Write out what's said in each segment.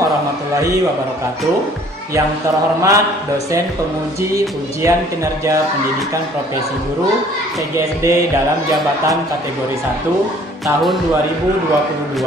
warahmatullahi wabarakatuh. Yang terhormat dosen penguji ujian kinerja pendidikan profesi guru PGSD dalam jabatan kategori 1 tahun 2022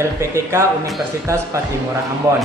LPTK Universitas Pattimura Ambon.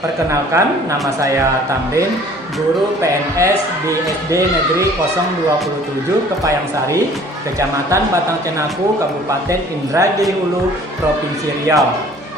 Perkenalkan, nama saya Tamrin, guru PNS di SD Negeri 027 Kepayangsari, Kecamatan Batang Cenaku, Kabupaten Indragiri Hulu, Provinsi Riau.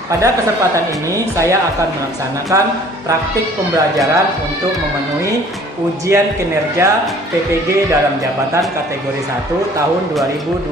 Pada kesempatan ini, saya akan melaksanakan praktik pembelajaran untuk memenuhi ujian kinerja PPG dalam jabatan kategori 1 tahun 2022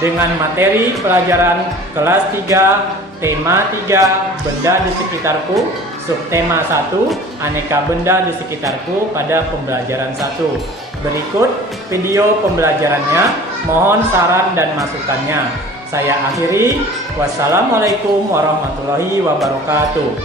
dengan materi pelajaran kelas 3, tema 3, benda di sekitarku, subtema 1, aneka benda di sekitarku pada pembelajaran 1. Berikut video pembelajarannya, mohon saran dan masukannya. Saya akhiri. Wassalamualaikum warahmatullahi wabarakatuh.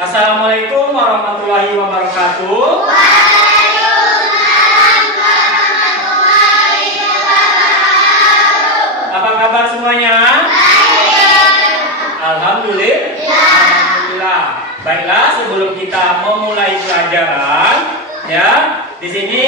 Assalamualaikum warahmatullahi wabarakatuh. Waalaikumsalam warahmatullahi wabarakatuh. Apa kabar semuanya? Baik. Alhamdulillah. Baiklah, sebelum kita memulai pelajaran, ya, di sini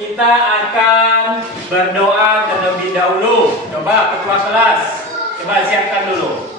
kita akan berdoa terlebih dahulu. Coba ketua kelas, coba siapkan dulu.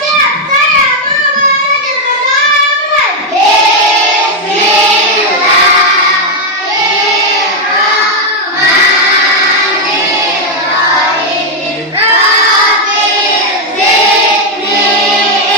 Siap, saya mau belajar berdoa. Bismillahirrahmanirrahim. Rabbi zidni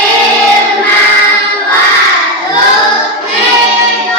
ilman warzuqni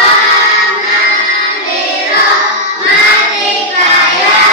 fahman bi rahmatika ya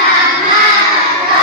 arhamar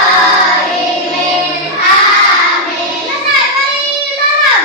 rahimin. Amin. Assalamualaikum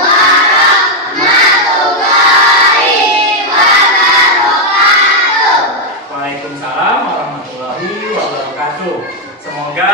warahmatullahi wabarakatuh. Waalaikumsalam warahmatullahi wabarakatuh. Semoga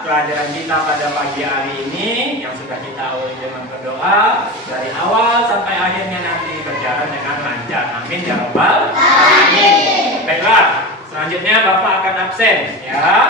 pelajaran kita pada pagi hari ini yang sudah kita awali dengan berdoa dari awal sampai akhirnya nanti berjalan dengan lancar. Amin ya rabbal alamin. Baiklah, selanjutnya Bapak akan absen, ya.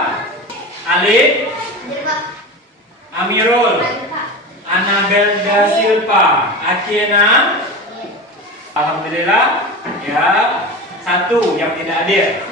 Alif, Amirul, Anabel da Silva, Akiena. Alhamdulillah, ya. Satu yang tidak hadir.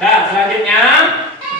Nah, selanjutnya,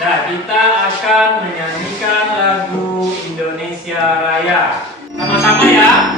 kita akan menyanyikan lagu Indonesia Raya. Sama-sama ya.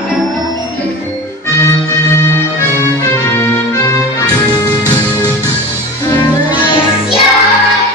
Indonesia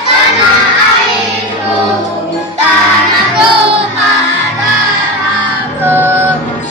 tanah airku, tanahku adalah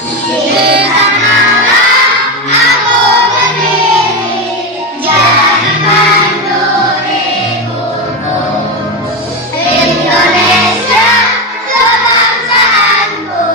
di sanalah aku berdiri, jalankan duriku. Indonesia kebangsaanku,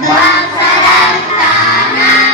bangsa dan tanah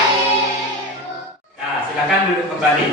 airku. Nah, silakan duduk kembali.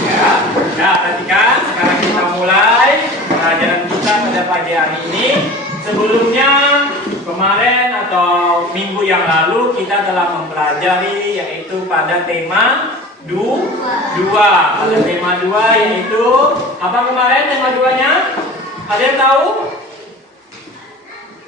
Ya, perhatikan. Sekarang kita mulai pelajaran kita pada pagi hari ini. Sebelumnya, kemarin atau minggu yang lalu kita telah mempelajari yaitu pada tema 2. Pada tema 2 yaitu apa kemarin tema 2-nya? Ada yang tahu?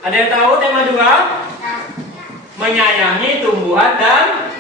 Ada yang tahu tema 2? Menyayangi tumbuhan dan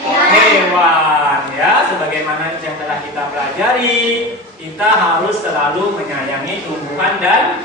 hewan, ya. Sebagaimana yang telah kita pelajari, kita harus selalu menyayangi tumbuhan dan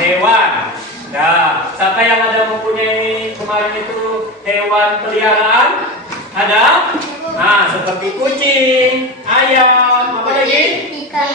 hewan. Nah, siapa yang ada mempunyai kemarin itu hewan peliharaan? Ada? Nah, seperti kucing, ayam, apa lagi? Ikan,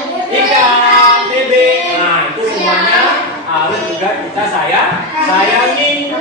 bebek. Nah, itu semuanya harus juga kita sayangi.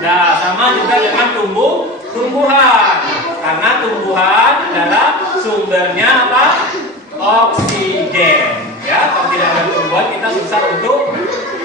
Nah, sama juga dengan tumbuhan. Karena tumbuhan adalah sumbernya apa? Oksigen. Ya, kalau tidak ada tumbuhan kita susah untuk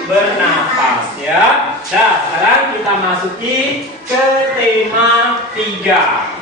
bernapas, ya. Nah, sekarang kita masuki ke tema 3.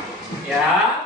Ya.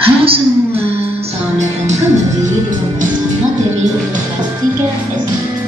Halo semua, selamat datang kembali di pembahasan materi untuk kelas 3 SD.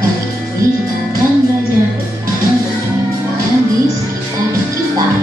Kali ini kita akan belajar tentang berjumpa di sekitar kita.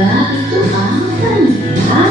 Benda itu apa ya?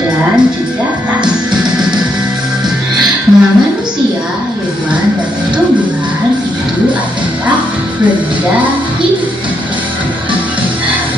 Dan juga tas. Nah, manusia, hewan, dan tumbuhan itu adalah benda hidup.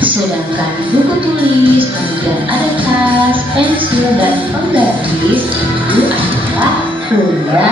Sedangkan buku tulis, kemudian ada tas, pensil, dan penggaris itu adalah benda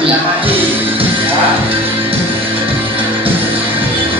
mati.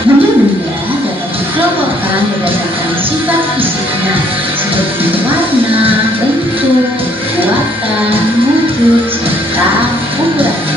Benda-benda dapat dikelompokkan berdasarkan sifat fisiknya, seperti warna, bentuk, kekuatan, wujud, serta ukurannya.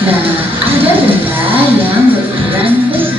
Nah, ada benda yang berukuran besar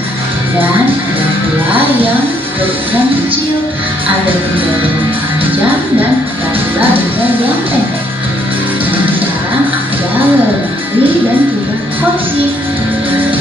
dan ada pula yang berukuran kecil. Ada benda yang panjang dan ada pula benda yang pendek. Nah, sekarang ada lemari dan juga kursi.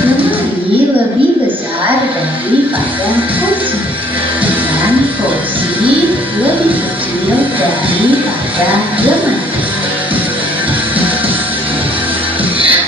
Lemari lebih besar daripada kursi, dan kursi lebih kecil daripada lemari.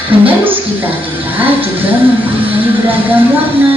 Benda di sekitar kita juga mempunyai beragam warna.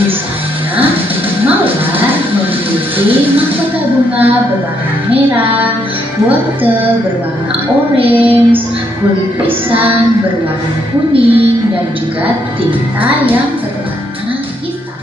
Misalnya, mawar meliputi mahkota bunga berwarna merah, wortel berwarna orange, kulit pisang berwarna kuning, dan juga tinta yang berwarna hitam.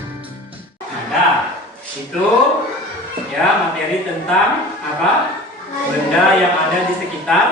Nah, itu ya materi tentang apa? Benda yang ada di sekitar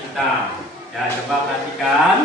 kita. Ya, coba perhatikan.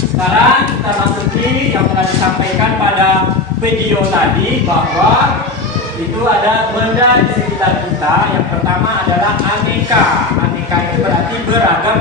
Sekarang kita masuki yang telah disampaikan pada video tadi, bahwa itu ada benda di sekitar kita. Yang pertama adalah aneka. Aneka itu berarti beragam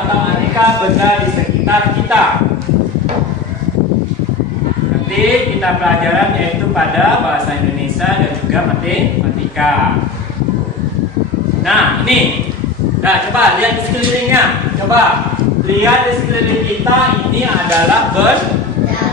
atau aneka benda di sekitar kita. Nanti kita pelajaran yaitu pada bahasa Indonesia dan juga matematika. Nah, ini. Nah, coba lihat di sekelilingnya. Coba lihat di sekeliling kita, ini adalah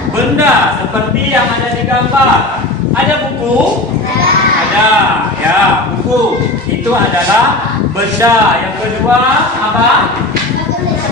benda seperti yang ada di gambar. Ada buku? Ada. Ya, buku. Itu adalah benda. Yang kedua apa?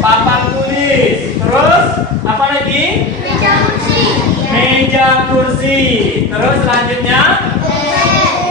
Papan tulis. Terus apa lagi? Meja kursi. Terus selanjutnya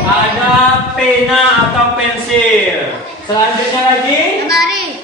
ada pena atau pensil. Selanjutnya lagi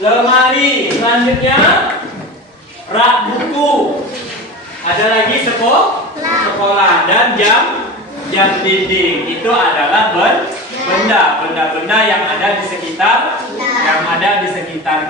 lemari. Selanjutnya rak buku. Ada lagi sekolah dan jam dinding. Itu adalah benda-benda yang ada di sekitar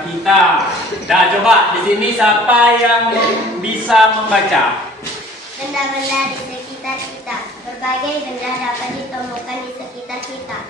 kita. Nah, coba di sini siapa yang bisa membaca? Benda-benda di sekitar kita. Berbagai benda dapat ditemukan di sekitar kita.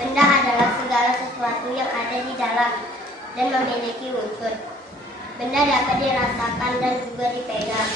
Benda adalah segala sesuatu yang ada di dalam dan memiliki wujud. Benda dapat dirasakan dan juga dipegang.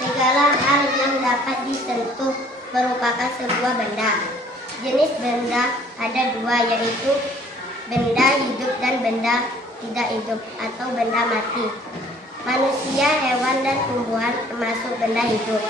Segala hal yang dapat disentuh merupakan sebuah benda. Jenis benda ada dua, yaitu benda hidup dan benda tidak hidup atau benda mati. Manusia, hewan, dan tumbuhan termasuk benda hidup.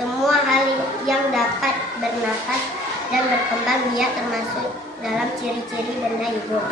Semua hal yang dapat bernapas dan berkembang biak termasuk dalam ciri-ciri benda hidup.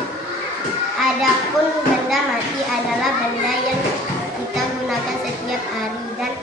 Adapun benda mati adalah benda yang kita gunakan setiap hari dan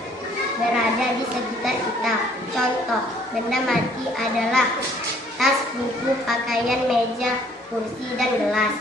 berada di sekitar kita. Contoh, benda mati adalah tas, buku, pakaian, meja, kursi, dan gelas.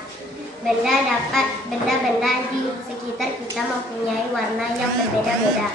Benda-benda di sekitar kita mempunyai warna yang berbeda-beda.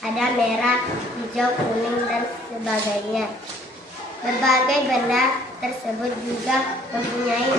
Ada merah, hijau, kuning, dan sebagainya. Berbagai benda tersebut juga mempunyai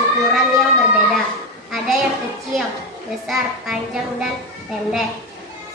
ukuran yang berbeda. Ada yang kecil, besar, panjang, dan pendek.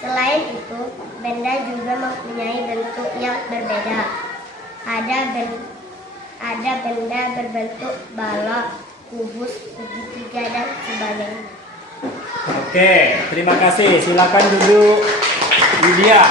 Selain itu, benda juga mempunyai bentuk yang berbeda. Ada benda berbentuk balok, kubus, segitiga, dan sebagainya. Oke, terima kasih. Silakan duduk, Lydia.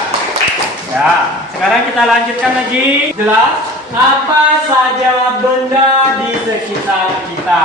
Ya, sekarang kita lanjutkan lagi. Jelas apa saja benda di sekitar kita.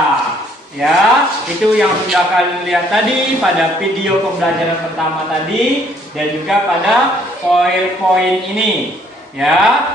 Ya, itu yang sudah kalian lihat tadi pada video pembelajaran pertama tadi dan juga pada poin-poin ini. Ya,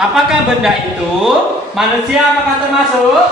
apakah benda itu? Manusia apakah termasuk?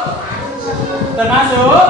Termasuk.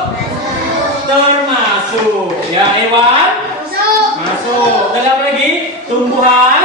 Ya, hewan? Masuk. termasuk. Dalam lagi tumbuhan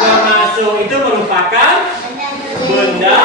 termasuk. Itu merupakan benda,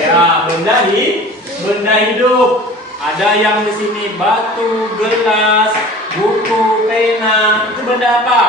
ya benda hidup. Ada yang di sini batu, gelas, buku, pena. Itu benda apa?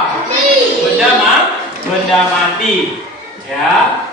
Benda mati. Ya.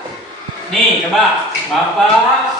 Nih, coba Bapak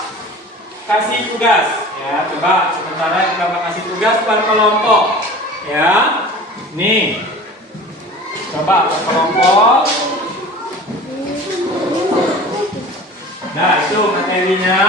kasih tugas. Ya, coba sementara Bapak kasih tugas per kelompok. Ya. Nih. Coba per kelompok. Nah, itu materinya.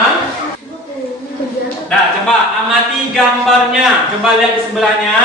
Nah, coba amati gambarnya. Coba lihat di sebelahnya.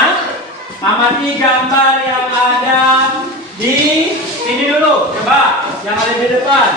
Amati gambar yang ada di sini dulu. Coba yang ada di depan.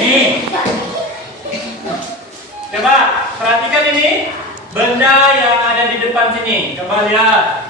Nih. Coba perhatikan ini. Benda yang ada di depan sini. Coba lihat.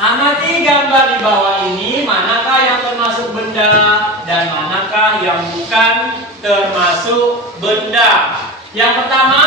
Amati gambar di bawah ini. Manakah yang termasuk benda dan manakah yang bukan termasuk benda. Yang pertama,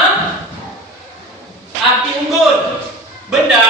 api unggun. Benda?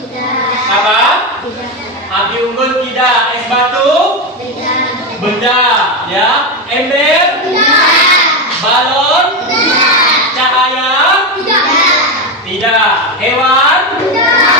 Tidak. Apa? Tidak. Api unggun tidak. Es batu? Tidak. Benda. Ya. Ember? Tidak. Balon? Tidak. Cahaya? Tidak. Tidak. Hewan? Tidak.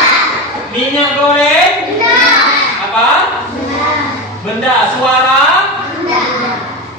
Minyak goreng? Tidak. Apa? Tidak. Benda. Suara? Tidak.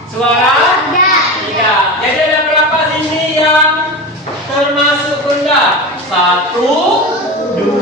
Suara? Tidak. Tidak. Jadi ada berapa sini yang termasuk benda? 1, 2,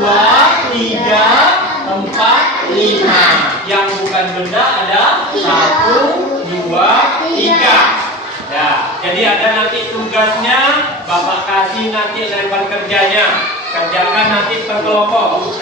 3, 4, 5. Yang bukan benda ada 1, 2, 3. Ya, jadi ada nanti tugasnya, Bapak kasih nanti lebar kerjanya. Kerjakan nanti per kelompok.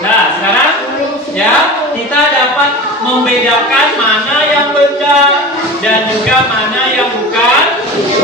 Nah, sekarang ya kita dapat membedakan mana yang benda dan juga mana yang bukan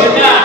benda.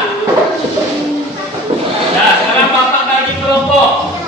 Nah, sekarang Bapak bagi kelompok.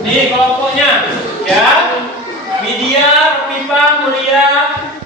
Nih kelompoknya, ya. Widya, Pipa, Mulia,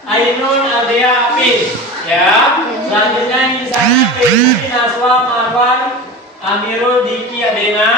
Ainun, Adea, Apis, ya. Selanjutnya ini di sana Fitri, Naswa, Marwan, Amirul, Diki, Adena.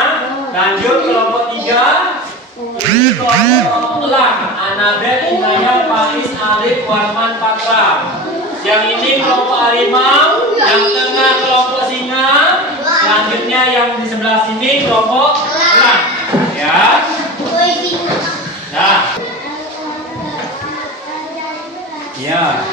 Lanjut kelompok 3. Ini kelompok Elang, Anabel, Inayah, Paris, Arif, Warman, Patra. Yang ini kelompok Harimau, yang tengah kelompok Singa. Selanjutnya yang di sebelah sini kelompok Elang. Ya. Nah. Ya.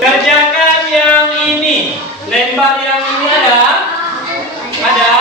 Kerjakan yang ini. Lembar yang ini ada? Ada?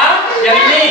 Yang ini?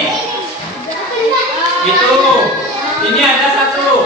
Itu. Ini ada 1.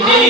Ini.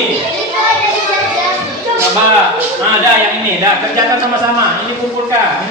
Coba. Nah, ada yang ini. Dah, kerjakan sama-sama. Ini kumpulkan.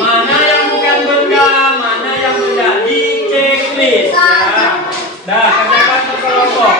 Mana yang bukan benda, mana yang benda di checklist. Ya. Dah, kerjakan per kelompok.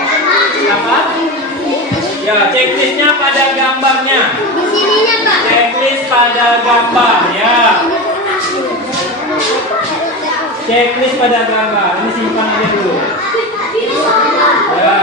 Apa? Ya, checklistnya pada gambarnya. Checklist pada gambar, ya. Checklist pada gambar. Ini simpan aja dulu. Ya.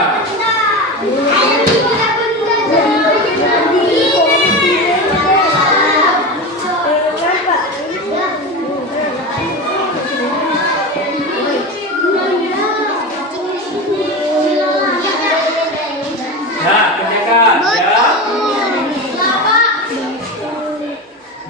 Nah, kerjakan, ya.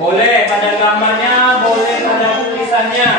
Boleh pada gambarnya, boleh pada tulisannya.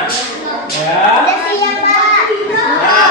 Ya. Nah,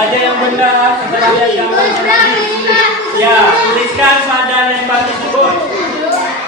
saja yang benda setelah lihat gambarnya tadi? Ya, tuliskan pada lembar tersebut.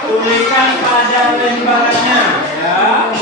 Tuliskan pada lembarannya, ya.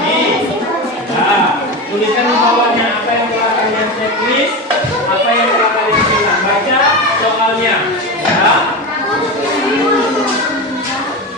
Nih, nah, tuliskan di bawahnya apa yang telah kalian checklist, apa yang telah kalian tuliskan. Baca soalnya, ya.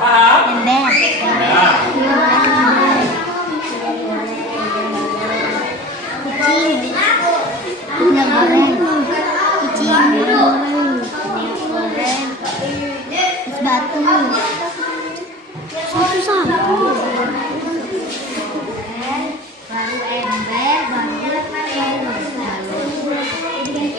Paham? Ya.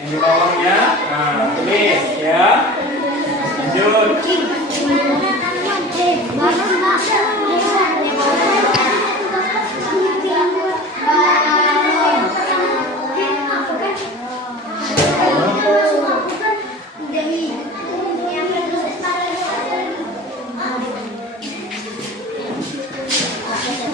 Yang di bawahnya, nah, tulis ya. Lanjut.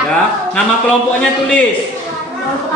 Ya, nama kelompoknya tulis.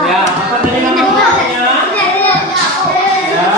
Ya, apa tadi nama kelompoknya? Ya.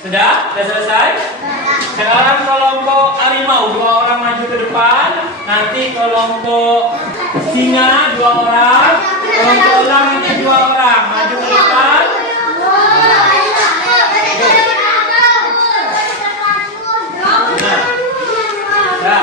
Sudah? Sudah selesai? Sekarang kelompok harimau 2 orang maju ke depan, nanti kelompok singa 2 orang, kelompok elang nanti 2 orang maju ke depan. Nah,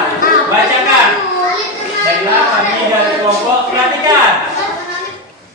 bacakan. Baiklah, kami dari kelompok perhatikan.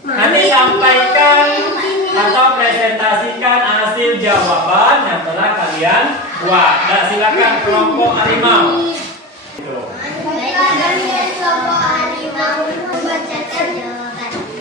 Nanti sampaikan atau presentasikan hasil jawaban yang telah kalian buat. Nah, silakan kelompok harimau.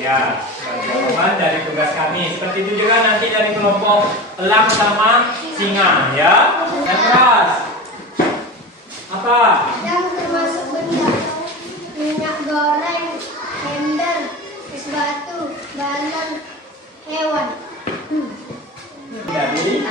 Ya, jawaban dari tugas kami. Seperti itu juga nanti dari kelompok elang sama singa, ya. Yang keras. Apa? Yang termasuk benda: minyak goreng, ember, es batu, balon, hewan. Kami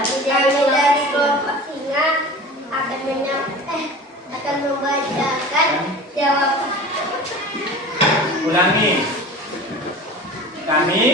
dari kelompok singa akan membacakan jawaban. Ulangi. Kami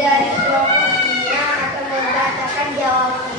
dari kelompok singa akan membacakan jawaban.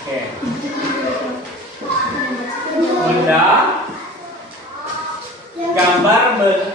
Oke. Benda,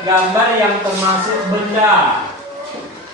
gambar yang termasuk benda.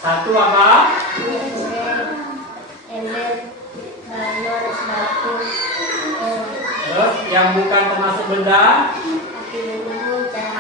Satu apa? Ember, balon, es batu, Terus yang bukan termasuk benda?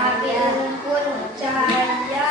api unggun, cahaya,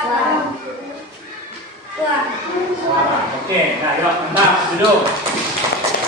Suara. Oke, nah yuk, bentar, duduk.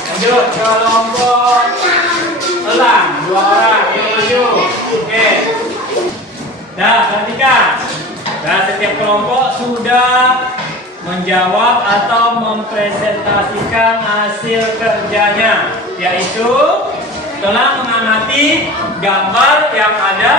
Lanjut, kelompok elang 2 orang, yuk maju. Oke. Nah, perhatikan. Nah, setiap kelompok sudah menjawab atau mempresentasikan hasil kerjanya, yaitu telah mengamati gambar yang ada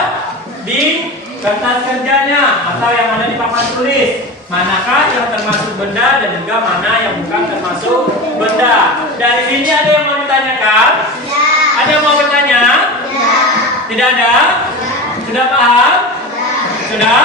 di kertas kerjanya atau yang ada di papan tulis. Manakah yang termasuk benda dan juga mana yang bukan termasuk benda. Dari sini ada yang mau ditanyakan? Ya. Ada yang mau bertanya? Ya. Tidak ada? Ya. Sudah paham? Ya. Sudah?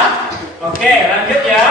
Oke, lanjut ya.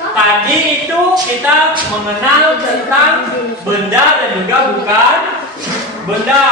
Tadi itu kita mengenal tentang benda dan juga bukan benda.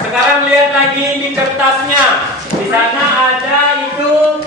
Sekarang lihat lagi di kertasnya. Di sana ada itu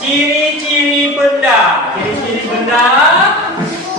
ciri-ciri benda. Ciri-ciri benda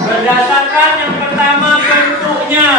berdasarkan yang pertama bentuknya.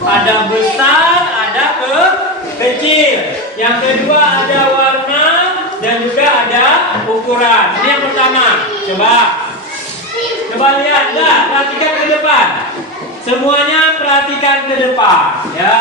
Ada besar, ada kecil. Yang kedua ada warna dan juga ada ukuran. Ini yang pertama. Coba lihat, perhatikan ke depan. Semuanya perhatikan ke depan. Ya.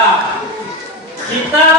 Kita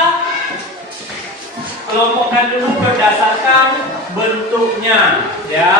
kelompokkan dulu berdasarkan bentuknya, ya.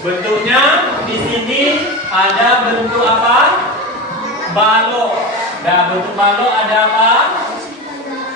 Bentuknya di sini ada bentuk apa? Balok. Nah, bentuk balok ada apa?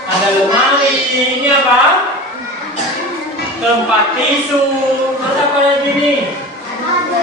Ada lemari. Ini apa? Tempat tisu. Terus apa lagi nih?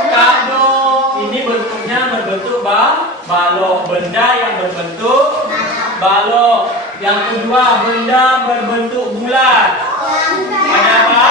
Kardus. Ini bentuknya berbentuk balok. Benda yang berbentuk balok. Yang kedua, benda berbentuk bulat. Ada apa?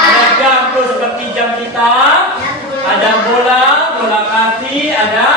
Ada jam tuh seperti jam kita. Ada bola kaki. Ada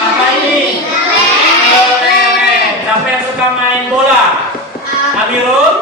apa ini? Kelereng. Siapa yang suka main bola? Amirul?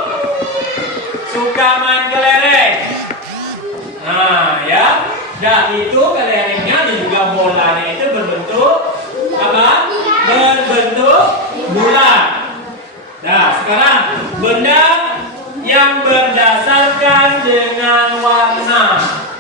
Suka main kelereng. Nah, ya. Nah, itu kelerengnya dan juga bolanya itu berbentuk apa? Berbentuk bulat. Nah, sekarang benda yang berdasarkan dengan warna.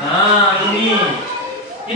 Nah, ini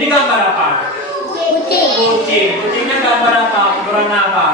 gambar apa? Kucing. Kucingnya gambar apa? Berwarna apa?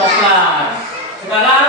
Coklat. Sekarang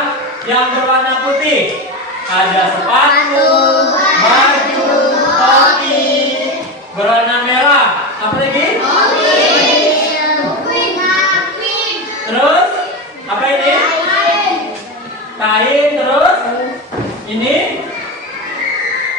yang berwarna putih. Ada sepatu, baju, topi. Berwarna merah. Apa lagi? Terus apa ini? Kain. Terus ini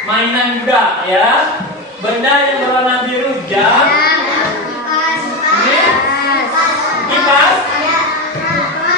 mainan juga, ya. Benda yang berwarna biru, jam. Ini kipas.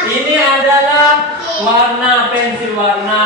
Ini adalah warna pensil warna,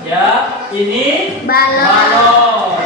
ya. Ini balon.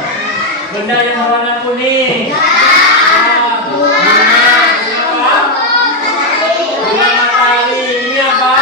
Benda yang berwarna kuning. Ini apa?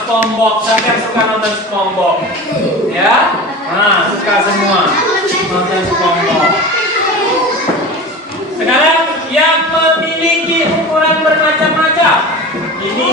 SpongeBob. Siapa yang suka nonton SpongeBob? Ya? Nah, suka semua nonton SpongeBob. Sekarang yang memiliki ukuran bermacam-macam. Ini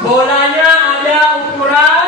bolanya ada ukuran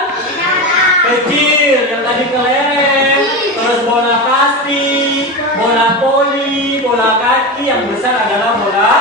kecil, yang tadi kelereng, terus bola plastik, bola poli, bola kaki, yang besar adalah bola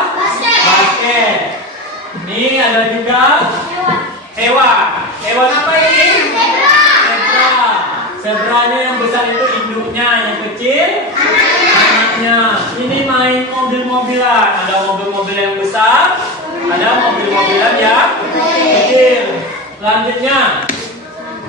basket. Ini ada juga hewan. Hewan apa ini? Zebra. Zebranya yang besar itu induknya, yang kecil anaknya. Ini main mobil-mobilan. Ada mobil-mobil yang besar, ada mobil-mobilan yang kecil. Selanjutnya,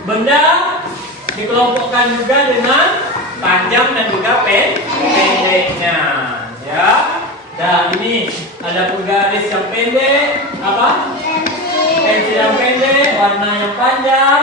benda dikelompokkan juga dengan panjang dan juga pendeknya, ya. Nah, ini ada penggaris yang pendek, apa? Pensil yang pendek, warna yang panjang.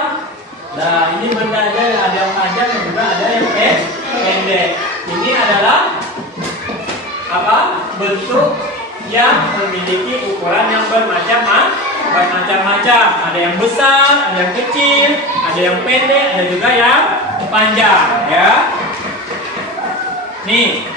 Nah, ini benda ada yang panjang dan juga ada yang pendek. Ini adalah apa? Bentuk yang memiliki ukuran yang bermacam-macam. Ada yang besar, ada yang kecil, ada yang pendek, ada juga yang panjang, ya. Nih,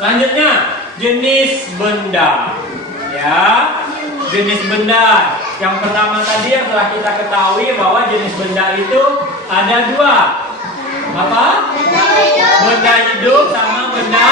selanjutnya jenis benda, ya. Jenis benda. Yang pertama tadi yang telah kita ketahui bahwa jenis benda itu ada dua. Apa? Benda hidup sama benda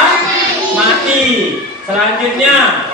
mati. Selanjutnya,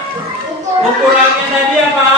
ukurannya tadi apa?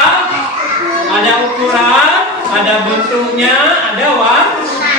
Ada ukuran, ada bentuknya, ada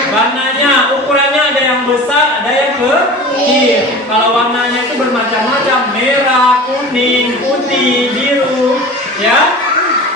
warnanya. Ukurannya ada yang besar, ada yang kecil. Kalau warnanya itu bermacam-macam, merah, kuning, putih, biru, ya.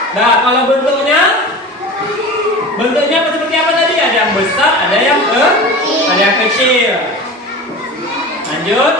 Nah, kalau bentuknya seperti apa tadi? Ada yang besar, ada yang kecil. Lanjut.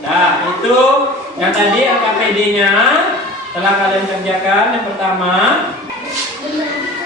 Nah, itu yang tadi LKPD-nya telah kalian kerjakan. Yang pertama,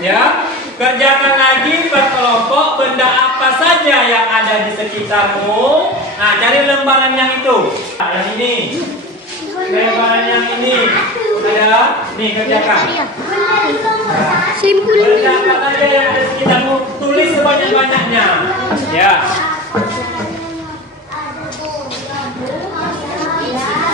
ya, kerjakan lagi berkelompok benda apa saja yang ada di sekitarmu. Nah, cari lembaran yang itu. Nah, yang ini. Lembaran yang ini. Ada, nih kerjakan. Benda apa saja yang ada di sekitarmu, tulis sebanyak-banyaknya. Ya.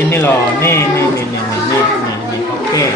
Ini loh, nih. Oke.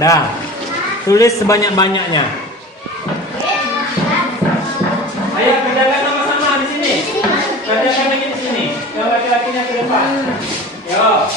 Dah. Tulis sebanyak-banyaknya. Ayo kerjakan sama-sama di sini. Kerjakan lagi di sini. Yang laki-lakinya ke depan. Yo.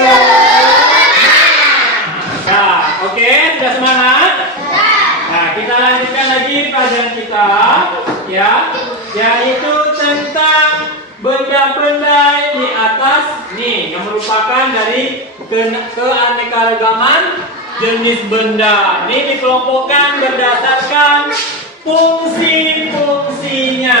ya, yaitu tentang benda-benda di atas nih yang merupakan dari keanekaragaman jenis benda. Ini dikelompokkan berdasarkan fungsi-fungsinya.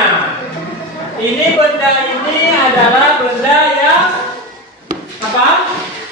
Ini benda ini adalah benda yang apa?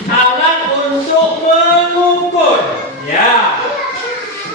Alat untuk mengukur. Ya.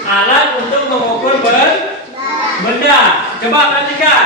Alat untuk mengukur benda. Coba perhatikan.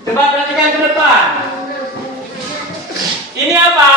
Coba perhatikan ke depan. Ini apa?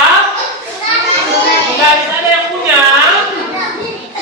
Penggaris ada yang punya?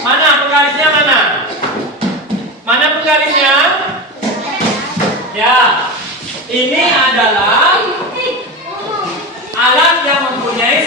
Mana penggarisnya mana? Mana penggarisnya? Ya. Ini adalah alat yang mempunyai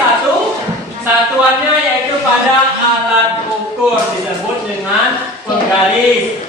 satuannya yaitu pada alat ukur disebut dengan penggaris.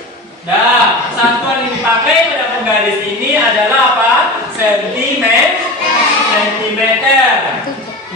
Nah, satuan yang dipakai pada penggaris ini adalah apa? Sentimeter.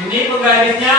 Ini penggarisnya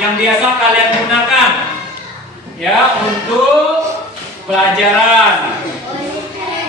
yang biasa kalian gunakan ya untuk pelajaran.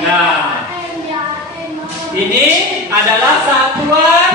Nah, ini adalah satuan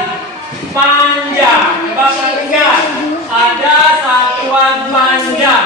panjang. Coba perhatikan, ada satuan panjang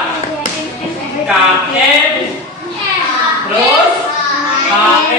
km, terus km,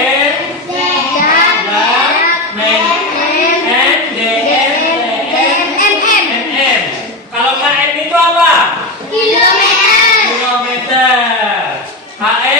Kalau km itu apa? Kilometer. km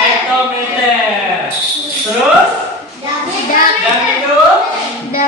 hektometer. Terus dan itu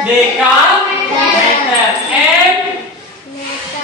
dekameter.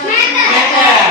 meter.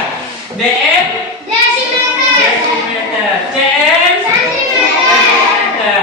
dm desimeter. cm centimeter.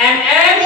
mm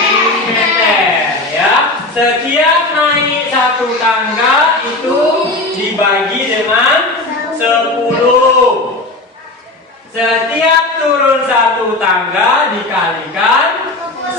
milimeter. Ya, setiap naik satu tangga itu dibagi dengan 10. Setiap turun satu tangga dikalikan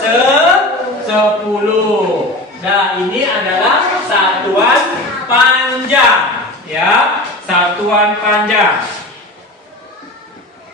10. Nah, ini adalah satuan panjang, ya, satuan panjang.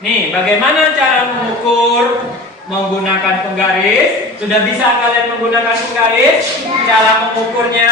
Nih, bagaimana cara mengukur menggunakan penggaris? Sudah bisa kalian menggunakan penggaris? Cara mengukurnya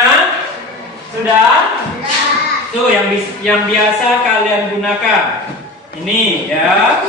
sudah? Tuh yang biasa kalian gunakan. Ini ya.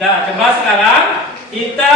Nah, coba sekarang kita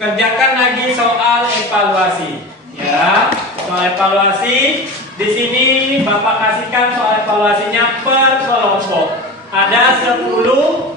kerjakan lagi soal evaluasi. Ya, soal evaluasi. Di sini Bapak kasihkan soal evaluasinya per kelompok. Ada 10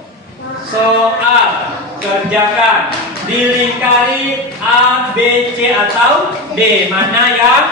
soal. Kerjakan. Dilingkari A, B, C atau D. Mana yang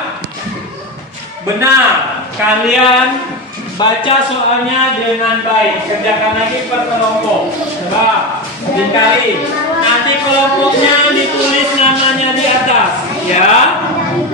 benar? Kalian baca soalnya dengan baik. Kerjakan lagi per kelompok. Coba lingkari. Nanti kelompoknya ditulis namanya di atas, ya.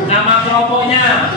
Nama kelompoknya.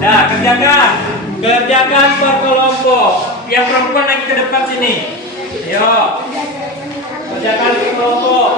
Nah, kerjakan per kelompok. Yang perempuan lagi ke depan sini. Ayo. Kerjakan per kelompok.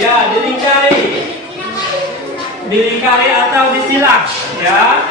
Ya, dilingkari atau disilang, ya.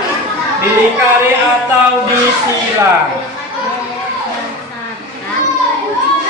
Dilingkari atau disilang.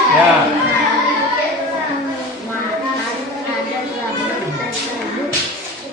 Ya.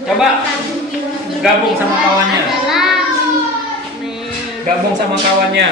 Coba gabung sama kawannya. Gabung sama kawannya.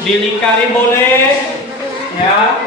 Dilingkari boleh, ya.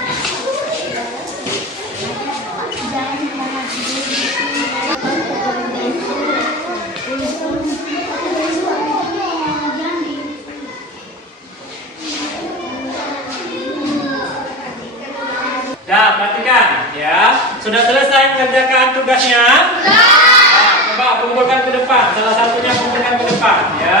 Nah, perhatikan. ya. Sudah selesai mengerjakan tugasnya? Nah, coba kumpulkan ke depan. Salah satunya kumpulkan ke depan, ya.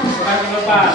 Kumpulkan ke depan.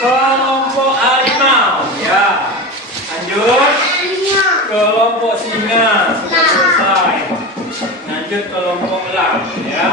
Kelompok harimau, ya. Lanjut. Kelompok singa. Sudah selesai. Lanjut kelompok elang, ya.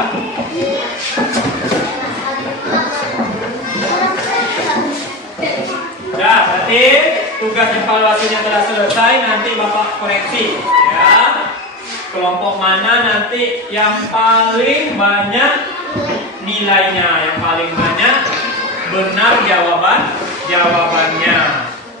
Nah, berarti tugas evaluasinya telah selesai. Nanti Bapak koreksi, ya. Kelompok mana nanti yang paling banyak nilainya, yang paling banyak benar jawabannya.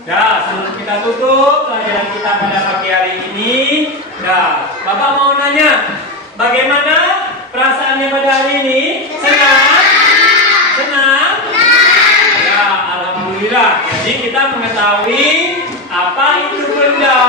Nah, sebelum kita tutup pelajaran kita pada pagi hari ini, nah, Bapak mau nanya, bagaimana perasaannya pada hari ini? Senang? Senang? Ya, alhamdulillah. Jadi kita mengetahui apa itu benda,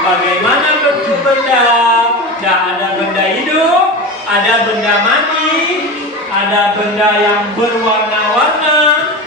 bagaimana bentuk benda. Nah, ada benda hidup, ada benda mati, ada benda yang berwarna-warna,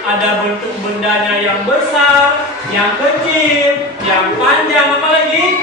ada bentuk bendanya yang besar, yang kecil, yang panjang, apa lagi?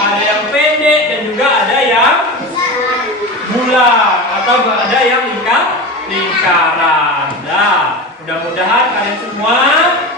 Ada yang pendek dan juga ada yang bulat atau ada yang lingkaran. Nah, mudah-mudahan kalian semua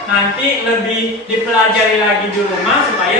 nanti lebih dipelajari lagi di rumah supaya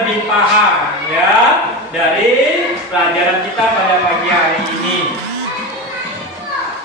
lebih paham, ya, dari pelajaran kita pada pagi hari ini.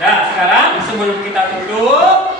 Nah, sekarang sebelum kita tutup,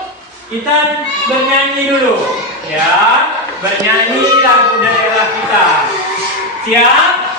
kita bernyanyi dulu, ya, bernyanyi lagu daerah kita. Siap?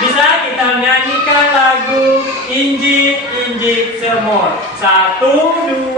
Bisa kita nyanyikan lagu Injik Injik Semut. 1, 2,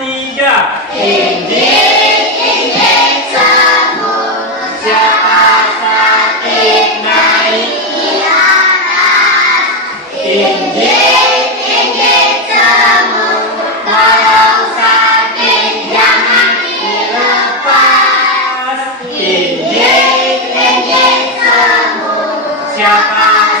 3. Injik Injik Semut, siapa sakit naik di atas. Injik Injik Semut, kalau sakit jangan dilepas. Injik Injik Semut, siapa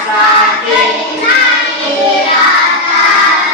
sakit naik di atas.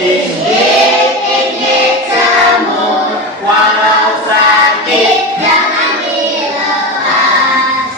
Injik Injik Semut, walau sakit jangan dilepas.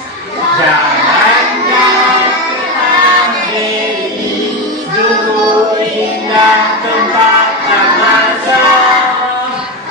Jangan-jangan berdiri, sungguh indah tempat terasa.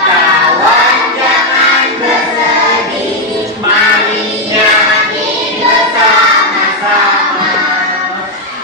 Kawan jangan bersedih, mari nyanyi bersama-sama.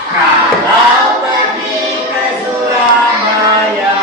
Kalau pergi ke Surabaya,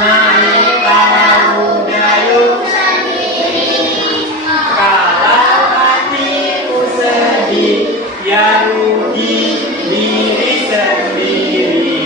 naiklah lalu dayung sendiri. Kalau hatimu sedih, ya rugi diri sendiri.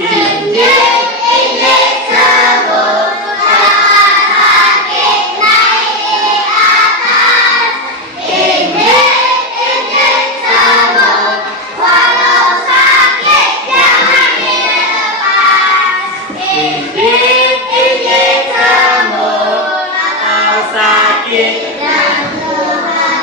Injik Injik Semut, sakit naik di atas. Injik Injik Semut, walau sakit jangan dilepas. Injik Injik Semut, walau sakit jangan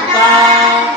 dilepas.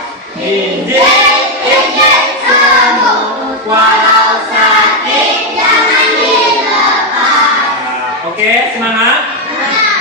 Injik Injik Semut, walau sakit jangan dilepas. Oke, semangat.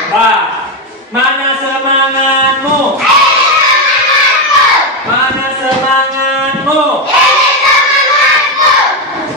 Coba, mana semangatmu? Mana semangatmu?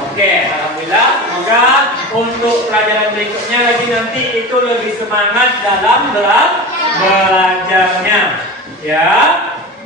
Oke, alhamdulillah. Semoga untuk pelajaran berikutnya lagi nanti itu lebih semangat dalam belajarnya, ya.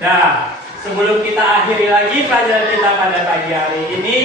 Nah, sebelum kita akhiri lagi pelajaran kita pada pagi hari ini,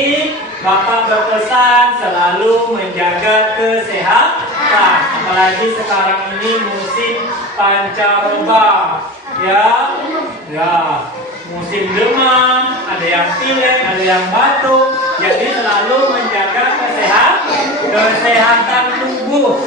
Bapak berpesan selalu menjaga kesehatan. Apalagi sekarang ini musim pancaroba, ya. Ya, musim demam, ada yang pilek, ada yang batuk. Jadi selalu menjaga kesehatan tubuh.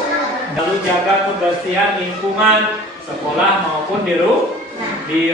Lalu jaga kebersihan lingkungan sekolah maupun di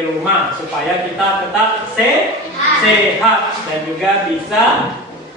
rumah supaya kita tetap sehat dan juga bisa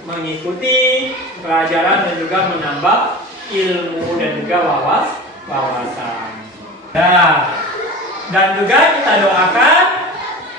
mengikuti pelajaran dan juga menambah ilmu dan juga wawasan. Nah, dan juga kita doakan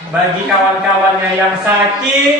bagi kawan-kawannya yang sakit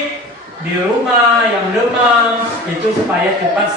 di rumah, yang demam, itu supaya cepat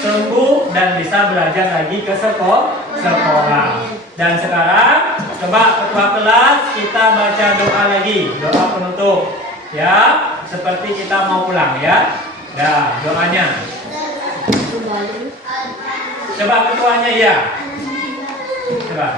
sembuh dan bisa belajar lagi ke sekolah. Dan sekarang coba ketua kelas kita baca doa lagi, doa penutup. Ya, seperti kita mau pulang ya. Nah, doanya. Coba ketuanya ya. Coba.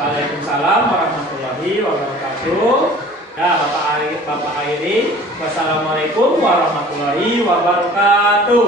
Waalaikumsalam warahmatullahi wabarakatuh. Ya, Bapak Airi, wassalamualaikum warahmatullahi wabarakatuh.